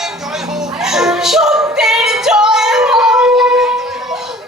সত্যের জয় হোক,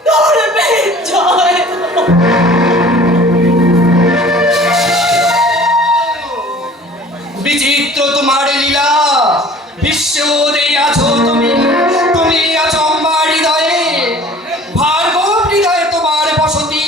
ধর্মের জয় হোক। বিচিত্র তোমার লীলা, বিশ্বদেই আছো তুমি, তুমি আছো অম্বার হৃদয়ে, ভার্গব হৃদয়ে তোমার বসতি।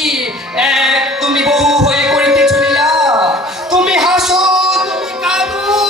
এক তুমি বহু হয়ে করিতেছ লীলা, তুমি হাসো, তুমি কাঁদো,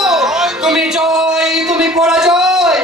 তুমি জয়, তুমি পরাজয়।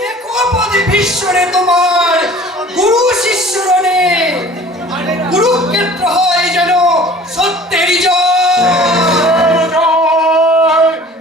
রেখো পদে বিশ্বরে তোমার গুরু শিষ্যরণে, কুরুক্ষেত্র হয় যেন সত্যেরই জয়।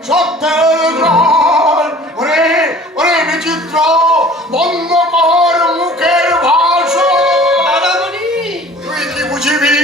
সত্যের জয়। ওরে ওরে বিচিত্র, বন্ধ কর মুখের ভাষণ। দাদামণি, তুই কি বুঝিবি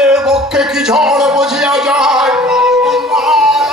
এ পক্ষে কি ঝড় বুঝিয়া যায়?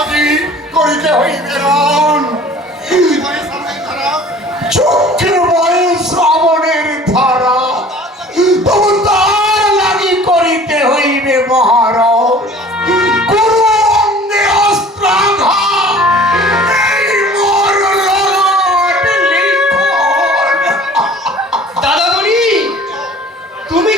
আজি করিতে হইবে রণ, চক্ষে বয়ে শ্রাবণের ধারা, তবু তার লাগি করিতে হইবে মহারণ। গুরু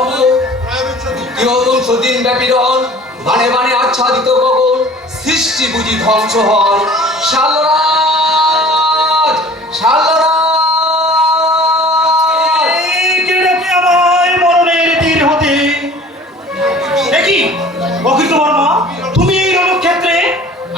শহর চিরদিন ব্যাপী রন বানে বানে আচ্ছাদিত গগন সৃষ্টি বুঝি ধ্বংস হন শালরাজ শালরাজ কে ডাকে আমায় মরণের তীর হতে? দেখি অকৃতবর্মা, তুমি এই রণক্ষেত্রে?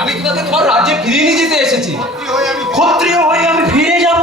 আমি তোমাকে তোমার রাজ্যে ফিরিয়ে নিয়ে যেতে এসেছি। ক্ষত্রিয় হয়ে আমি ফিরে যাব?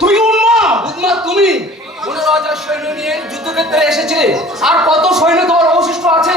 তুমি উন্মাদ! উন্মাদ তুমি 15,000 সৈন্য নিয়ে যুদ্ধক্ষেত্রে এসেছিলে, আর কত সৈন্য তোমার অবশিষ্ট আছে?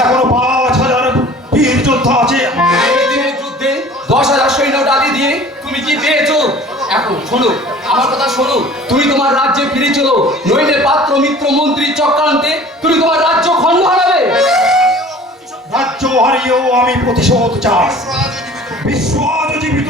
এখনো 5,000 বীর যোদ্ধা আছে। এই দিনের যুদ্ধে 10,000 সৈন্য ডালি দিয়ে তুমি কি পেয়েছো? এখন শোনো, আমার কথা শোনো, তুমি তোমার রাজ্যে ফিরে চলো, নইলে পাত্র মিত্র মন্ত্রী চক্রান্তে তুমি তোমার রাজ্য খণ্ড হারাবে। রাজ্য হারিয়েও আমি প্রতিশোধ চাই। বিশ্ব আজ জীবিত,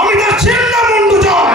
আমি তার ছিন্ন মুন্ডু চাই।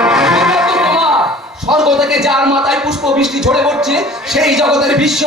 তোমার স্বর্গ থেকে যার মাথায় পুষ্প বৃষ্টি ঝরে পড়ছে সেই জগতের বিশ্ব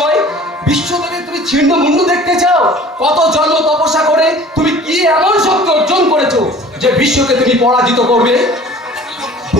থেকে তুমি ছিন্ন মুন্ডু দেখতে চাও? কত জন্ম তপস্যা করে তুমি কি এমন শক্তি অর্জন করেছো যে বিশ্বকে তুমি পরাজিত করবে?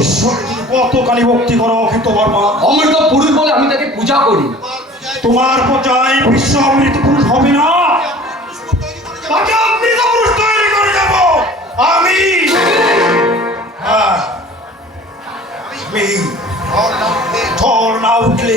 ঈশ্বরের কতখানি ভক্তি করো অকৃতবর্মা। অমৃত পুরুষ বলে আমি তাকে পূজা করি। তোমার প্রজায় বিশ্ব অমৃত পুরুষ হবে না, তাকে অমৃত পুরুষ তৈরি করে যাব আমি। হ্যাঁ, আমি ঝড় না উঠলে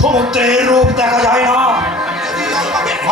সমুদ্রের রূপ দেখা যায় না।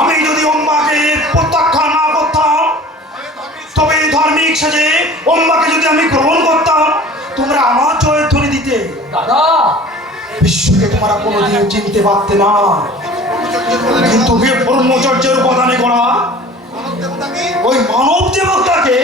আমি যদি অম্বাকে প্রত্যাখ্যান না করতাম, তবে ধার্মিক সেজে অম্বাকে যদি আমি গ্রহণ করতাম, তোমরা আমার জয়ধ্বনি দিতে। দাদা, বিশ্বকে তোমরা কোনোদিন চিনতে পারতে না, কিন্তু ব্রহ্মচর্যের উপাদানে করা ওই মানব দেবতাকে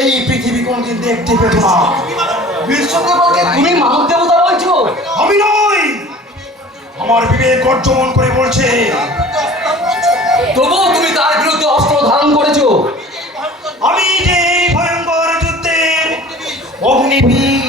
এই পৃথিবী কোনোদিন দেখতে পেত না। বিশ্বকে বলতে তুমি মানব দেবতা বলছো? আমি নই, আমার বিবেক অর্জন করে বলছে। তবুও তুমি তার বিরুদ্ধে অস্ত্র ধারণ করেছো। আমি যে এই ভয়ঙ্কর যুদ্ধের অগ্নিবীর।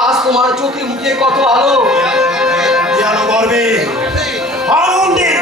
আজ তোমার চোখে মুখে কত আলো। আলো গর্বে আনন্দে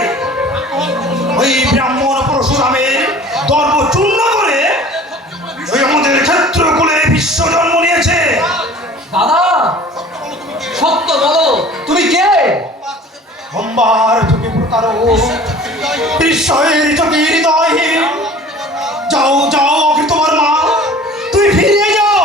ওই ব্রাহ্মণ পরশুরামের দর্প চূর্ণ করে ওই আমাদের ক্ষেত্রকুলে বিশ্ব জন্ম নিয়েছে। দাদা, সত্য বলো, তুমি কে? অম্বার চোখে প্রতারো, বিশ্বের চোখে হৃদয়হীন। যাও যাও অকৃতবর্মা, তুমি ফিরে যাও।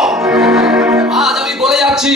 আজ আমি বলে যাচ্ছি,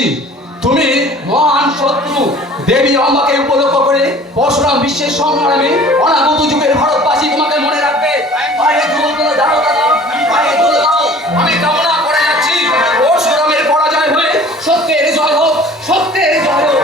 তুমি মহান শত্রু দেবী অম্বাকে উপলক্ষ করে পরশুরাম বিশ্বের সংগ্রামে অনাগত যুগের ভারতবাসী তোমাকে মনে রাখবে। পায়ে ধুলো তুলে দাও দাদা, পায়ে ধুলো দাও। আমি কামনা করে যাচ্ছি পরশুরামের পরাজয় হয়ে সত্যের জয় হোক, সত্যের জয় হোক।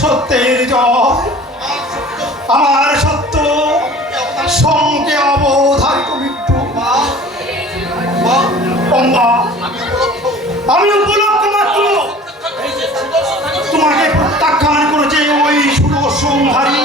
সত্যের জয়, আমার সত্য সঙ্গে অবধারিত মৃত্যু। অম্বা, আমি উপলক্ষ মাত্র তোমাকে প্রত্যাখ্যান করেছে ওই সুদর্শনধারী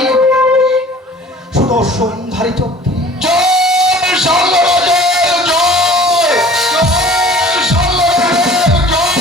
চক্র। জয় শালরাজের জয়, জয় শালরাজের জয়,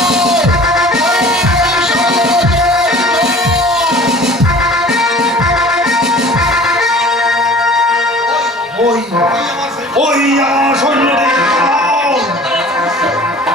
জয় শালরাজের ওই ওই আমার সৈন্যদের পালাও।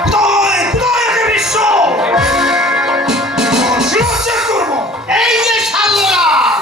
কোথায় কোথায় আছে বিশ্ব? শিরচ্ছেদ করবো। এই যে শালরাজ,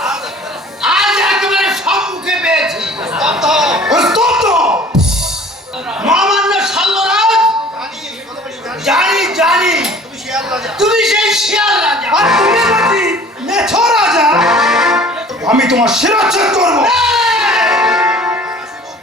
আজ একেবারে সম্মুখে পেয়েছি। স্তব্ধ। মহামান্য শালরাজ, জানি জানি তুমি সেই শিয়াল রাজা। আর তুমি নাকি মেছো রাজা? আমি তোমার শিরচ্ছেদ করবো।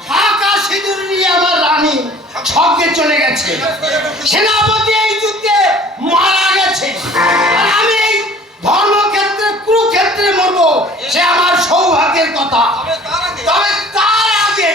ফাঁকা সিঁদুর নিয়ে আমার রানী ছকে চলে গেছে, সেনাপতি এই যুদ্ধে মারা গেছে, আর আমি এই ধর্মক্ষেত্রে কুরুক্ষেত্রে মরবো, সে আমার সৌভাগ্যের কথা। তবে তার আগে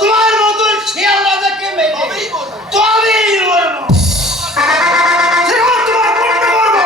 তোমার মতন শিয়াল রাজাকে মেরে তবেই মরবো। সেখানে তোমার পুণ্য করবো।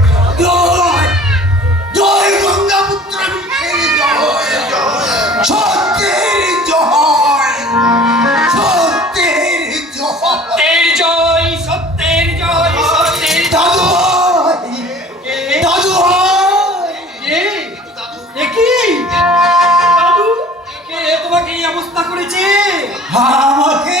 আমাকে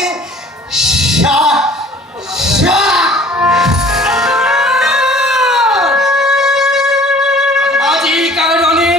আজই কারণে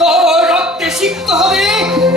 তোর রক্তে সিক্ত হবে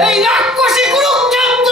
এই রাক্ষসী কুরুক্ষেত্র।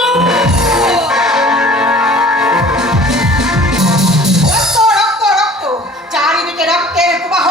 রক্ত রক্ত রক্ত চারিদিকে রক্তের প্রবাহ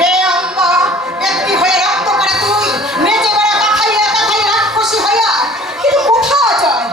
রে অম্বা ব্যক্তি হয়ে রক্ত করা তুই নেচে বেড়া কাঠাইয়া কাঠাই রাক্ষসী হইয়া কিন্তু কোথাও যায়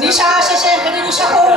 নিশা শেষে ফেরি সকল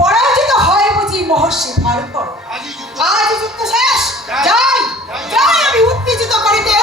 পরাজিত হয় বুঝি মহর্ষি ভারত আজ যুদ্ধ শেষ যাই যাই আমি উত্তেজিত করিতে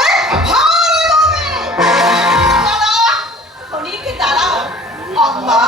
ভারতমে দাদা অনেকে দাঁড়াও অম্বা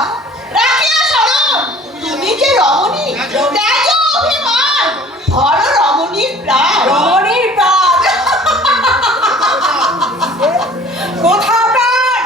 রাখিয়া স্মরণ তুমি যে রমণী ত্যাজ অভিমান ধর রমণীর প্রাণ রমণীর প্রাণ কোথা প্রাণ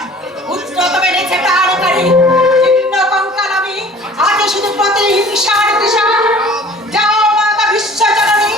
উচ্চতমে রেখে প্রাণকারী জীর্ণ কঙ্কাল আমি আজ শুধু প্রতিহিংসার দিশা যাও মাতা বিশ্বজননী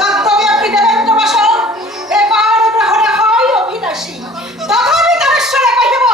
তত্ত্ববে আপনি দেবেন্দ্র বসন এবার গ্রহণে হয় অভিলাষী তথাপি তারেশ্বরে কহিব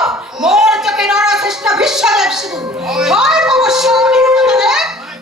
মোর চোখে নরশ্রেষ্ঠ বিশ্বদেব শুধু হয় অবশ্য নিরুপদে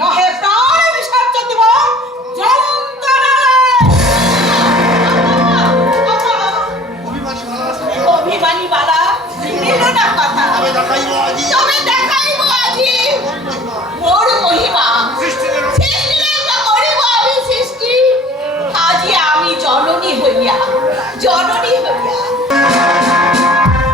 নহে প্রাণ বিসর্জন দিব জ্বলন্ত অভিমানী বালা দিল না কথা তবে দেখাইব আজি মোর মহিমা সৃষ্টির করিব আমি সৃষ্টি আজি আমি জননী হইয়া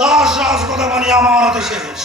দাস রাজ কথা মানে আমার হাতে শেষ।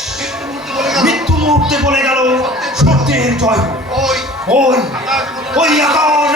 মৃত্যু মুহূর্তে বলে গেল সত্যের জয় হোক। ওই আকাশ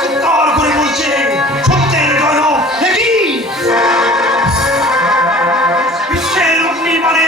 চিৎকার করে বলছে সত্যের জয় হোক। দেখি বিশ্বের অগ্নি মানে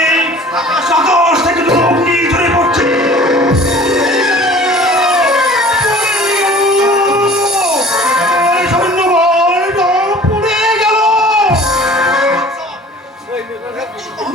আকাশ থেকে দুটো অগ্নি ঝরে পড়ছে।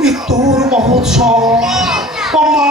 মৃত্যুর মহোৎসব অম্বা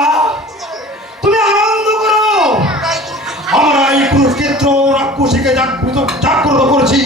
তুমি আনন্দ করো। আমরা এই কুরুক্ষেত্র রাক্ষসীকে জাগ্রত করেছি।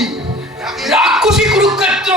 রাক্ষসী কুরুক্ষেত্র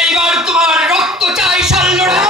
এইবার তোমার রক্ত চাই সাল্লরা।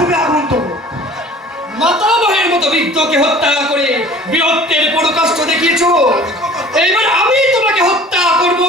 তুমি আগুন তো মাতামহের মতো বৃদ্ধকে হত্যা করে বীরত্বের পরাকাষ্ঠ দেখিয়েছো, এইবার আমি তোমাকে হত্যা করব।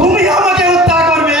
তুমি আমাকে হত্যা করবে?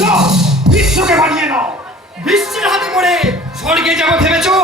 যাও, বিশ্বকে বানিয়ে নাও। বিশ্বের হাতে পড়ে স্বর্গে যাবো ভেবেছো?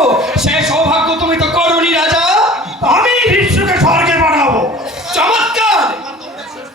সে সৌভাগ্য তুমি তো করনি রাজা। আমি বিশ্বকে স্বর্গে বানাবো। চমৎকার!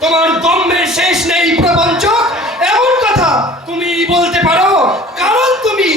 তোমার দম্ভের শেষ নেই প্রবঞ্চক। এমন কথা তুমি বলতে পারো কারণ তুমি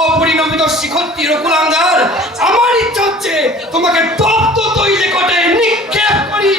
অপরিণমিত শিখত্তি রকুলাঙ্গার। আমার ইচ্ছা হচ্ছে তোমাকে তপ্ত তৈলে কটে নিক্ষেপ করি।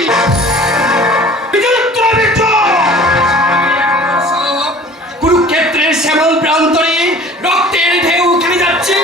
কুরুক্ষেত্রের শ্যামল প্রান্তরে রক্তের ঢেউ খেলে যাচ্ছে।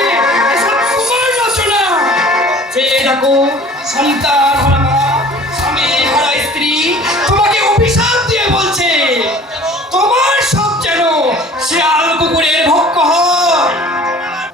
এসব তোমার রচনা। চেয়ে দেখো, সন্তান হারা মা, স্বামী হারা স্ত্রী তোমাকে অভিশাপ দিয়ে বলছে তোমার সব যেন শিয়াল কুকুরের ভক্ষ হয়।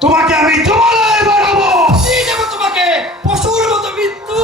তোমাকে আমি জমালয়ে বানাবো। দিয়ে দেবো তোমাকে পশুর মতো মৃত্যু।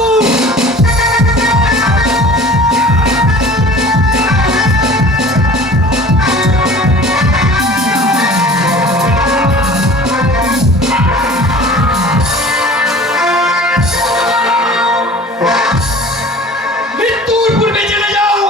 মৃত্যুর পূর্বে জেনে যাও,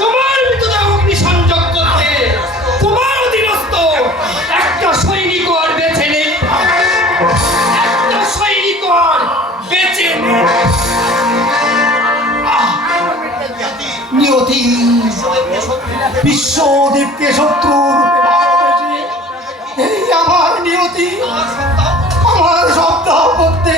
তোমার মৃতদেহ অগ্নি সংযোগ করতে তোমার অধীনস্থ একটা সৈনিক আর বেছে নে। একটা সৈনিক আর বেছে নে। নিয়তি বিশ্বদেবকে শত্রু রূপে ভালোবেসে এই আমার নিয়তি আমার সপ্তাহ করতে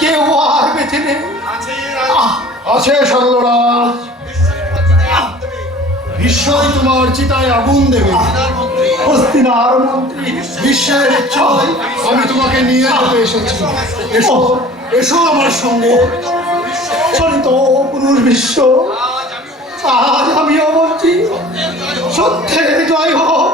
কেউ আর বেঁচে নেই। আছে সল্লরাজ, বিশ্বই তোমার চিতায় আগুন দেবে। হস্তিনার মন্ত্রী বিশ্বের ইচ্ছায় আমি তোমাকে নিয়ে যেতে এসেছি। এসো এসো আমার সঙ্গে। চলিত পুরুষ বিশ্ব আজ আমিও বলছি সত্যের জয় হোক,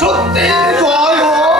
সত্যের জয় হোক।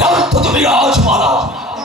ভ্রান্ত তুমি রাজমালা।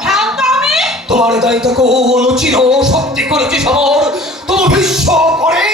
ভ্রান্ত আমি? তোমার দায়িত্ব কোন চির শক্তি করেছি সমর তুমি বিশ্ব করে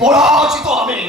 পরাজিত আমি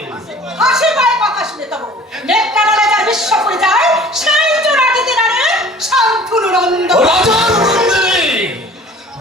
হাসি পায় কথা শুনে তবু নেককারলে যার বিশ্ব করে যায় সেই জোড়া দিতে নারে শান্তুর নন্দ রাজার নন্দিনী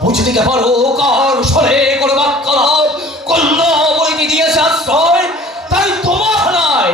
বুঝতে কে পারো কার সরে করে বাক্যালাপ কন্যা বলে দিয়েছে আশ্রয় তাই তোমার নাই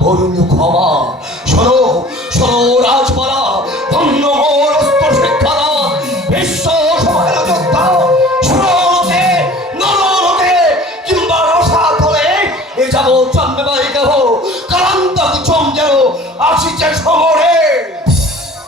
বরুণ ক্ষমা শোনো শোনো রাজপালা ধন্য মোর অস্ত্র শিক্ষা বিশ্ব সমাজের যোদ্ধা সুরতে নরতে কিংবা রসাতলে এ যাব জন্মে বাড়ি কেহ কালান্তক চমজেও আসিছে সমরে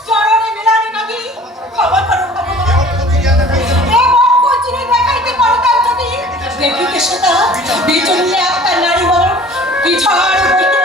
চরণে মিলানি নবী খবর করো এ বক্ষ চিরে দেখাইতে পারতাম যদি দেখিতে সেটা বিচলিয়ে একটা নারী বল পিছাড় বইতে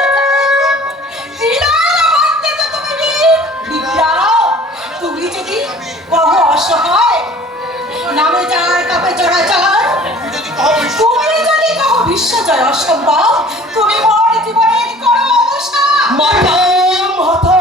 তুমি যদি বহু অসহায় নামে যায় কাপে চড়াচড় তুমি যদি কহ বিশ্ব জয় অসম্ভব তুমি মোর জীবনের করো অবস্থা মাতা মাতা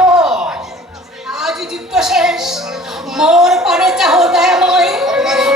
আজ যুদ্ধ শেষ মোর পরে চাহ দয়াময়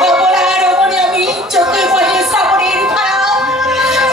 অবলার অবনি আমি চোখে বহে শ্রাবণের ভাড়া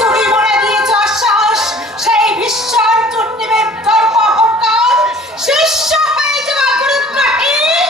তুমি মনে দিয়েছ আশ্বাস সেই বিশ্বর চন্ডিবে গর্ব অহংকার শিষ্য হয়ে যাওয়া গুরুত্বহীন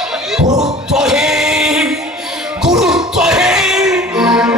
গুরুত্বহীন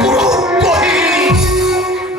গুরুত্বহীন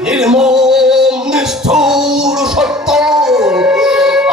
নির্মম নিষ্ঠুর সত্য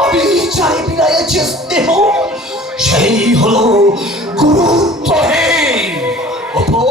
আমি চাই বিলাইছি স্নেহ সেই হলো গুরুত্বহীন ওঠো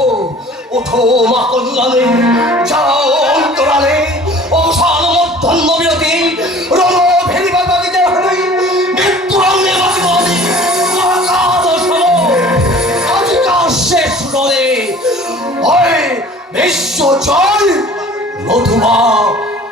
ওঠো মা কল্যাণে যাও অন্তরালে অবসান মধ্যাহ্ন বিরতি রণ ভেরিবা বাগিতে হলেই মৃত্যুরঙ্গে বাজিব আমি মহাকাল শোনো আজিকার শেষ রণে হয় বিশ্ব জয় নতুবা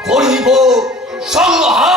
করিব সংহার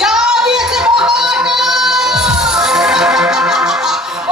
যা দিয়েছে মহাকাল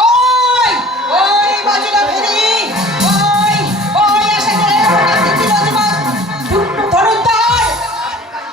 ওই ওই বাজিরা ফেরি ওই ওই এসে গেলে দিল জীবন ধনুদ্ধার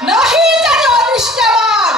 নাহি জানে অদৃষ্ট আমার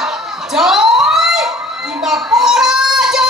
জয় কিংবা পরাজয়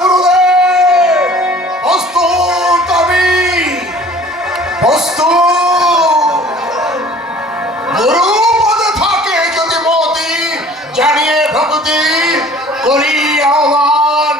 গুরুদেব প্রস্তুত আমি প্রস্তুত গুরু পদে থাকে যদি মতি জানিয়ে ভক্তি করি আহ্বান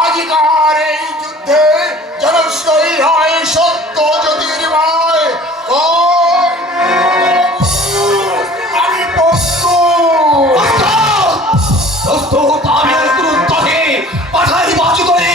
আজিকার এই যুদ্ধে জনশ্রয়ী হয় সত্য জ্যোতির্ময় আমি প্রস্তুত প্রস্তুত আমি আর গুরুত্বহীন পাঠাই বাজি করে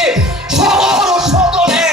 সবর সদনে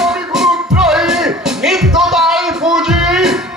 আমি গুরুদ্রোহী নিত্যতাই পুঁজি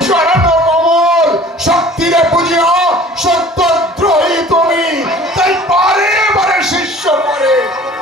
চরণ কমল শক্তিরে পুজিয়া সত্যদ্রোহী তুমি তাই বারে বারে শিষ্য করে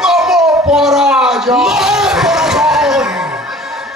তব পরাজয়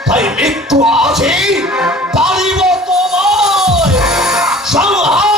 তাই মৃত্যু আছে তারিব তোমায় সংহার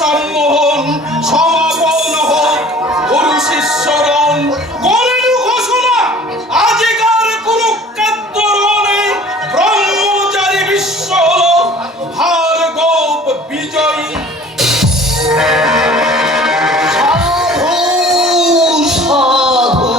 সম্মোহন সমাপন হোক গুরু শিষ্যগণ করেন ঘোষণা আজিকার কুরুক্ষেত্র রণে ব্রহ্মচারী বিশ্ব ভার্গব বিজয়ী। সাধু সাধু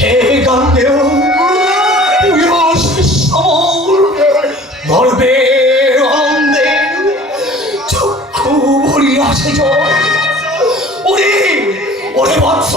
হে গাঙ্গেয় গর্বে আনন্দে চক্ষু ভরিয়াছে জল। ওরে ওরে বৎস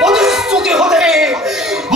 প্রতিশ্রুতি হতে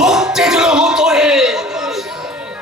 মুক্তি দিল মতরে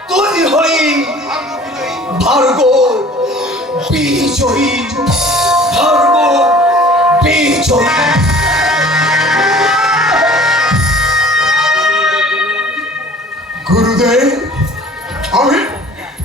তুই হলি ভার্গব বিজয়ী ভার্গব বিজয়ী। গুরুদেব আমি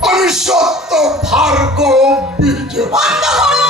আমি সত্য ভার্গব বিজয়। বন্ধ করো!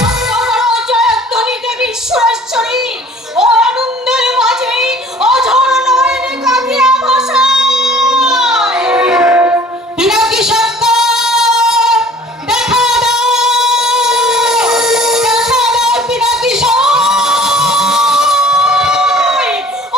বন্ধ করো! জয়ধ্বনি দেবী সুরেশ্বরী ও আনন্দের মাঝে অঝর নয়নে কাঁদিয়া ভাসায়। পিনাকি শঙ্কর, দেখা দাও! দেখা দাও পিনাকি শঙ্কর!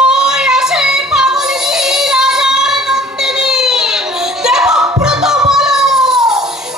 ওই আসে পাগলিনী রাজার নন্দিনী। দেবব্রত বলো,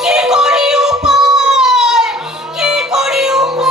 কি করি উপায়? কি করি উপায়?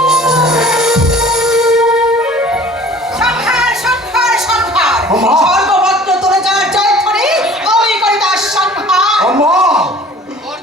সংহার, সংহার, সংহার! আমা! সর্বভদ্র তোরে যার জয়ধ্বনি, আমি করি তার সংহার। আম্মা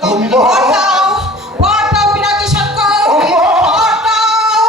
আম্মা বর দাও, বর দাও পিনাকি শঙ্কর! আম্মা! বর দাও!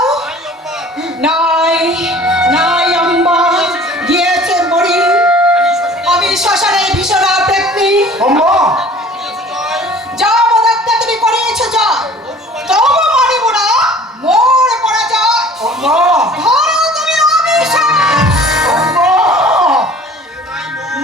নাই, নাই আম্মা, গিয়েছে মরি। আমি শ্মশানে ভীষণ ব্যক্তি। আম্মা যা মদাত্তা তুমি করিয়েছো যা, তবু মানিব না মোর পরাজয়। আম্মা ধরো তুমি অভিশাপ। আম্মা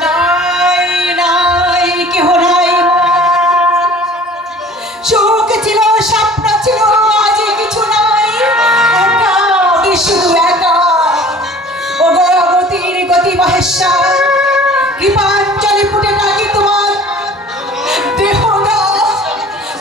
নাই, নাই, কেহ নাই মোর। সুখ ছিল, স্বপ্ন ছিল, আজ কিছু নাই। একা, আমি শুধু একা। ও গতির গতি মহেশ্বর, কৃপাঞ্জলি ফুটে ডাকি তোমার দেহ দাও।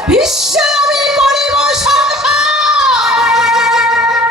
বিশ্বে আমি করিব সংহার।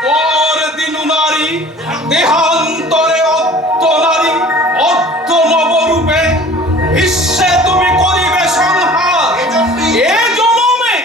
পর দিনু নারী দেহান্তরে অদ্য নারী অদ্য নবরূপে বিশ্বে তুমি করিবে সংহার। এ জনমে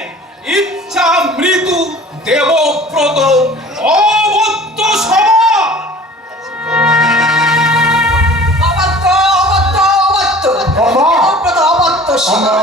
ইচ্ছা মৃত্যু দেবব্রত অবদ্ধ সভা। অবাধ্য, অবাধ্য, অবাধ্য। আম্মা! দেবব্রত অবাধ্য শোনো।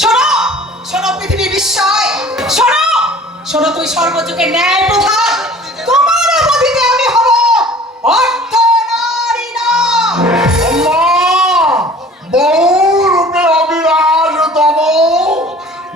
শোনো, শোনো পৃথিবী বিস্ময়। শোনো, শোনো তুই সর্বযুগে ন্যায় প্রধান। তোমার অবধিতে আমি হব অর্থ নারী না। আম্মা বহুরূপে অবিরাজ তব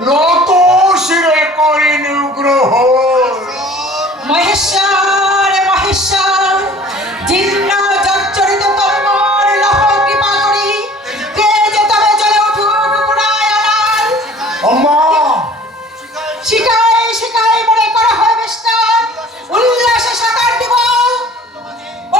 নত শিরে করি নিগ্রহ। মহেশ্বর, মহেশ্বর, জীর্ণ জর্জরিত তন্মর লহ কৃপা করি কে যে তবে জ্বলে উঠুক পুনরায় আনার। আম্মা শিকায় শিকায় মনে করা হয় বেষ্টান, উল্লাসে সাঁতার দিব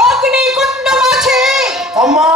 অগ্নিকুণ্ড মাঝে। আম্মা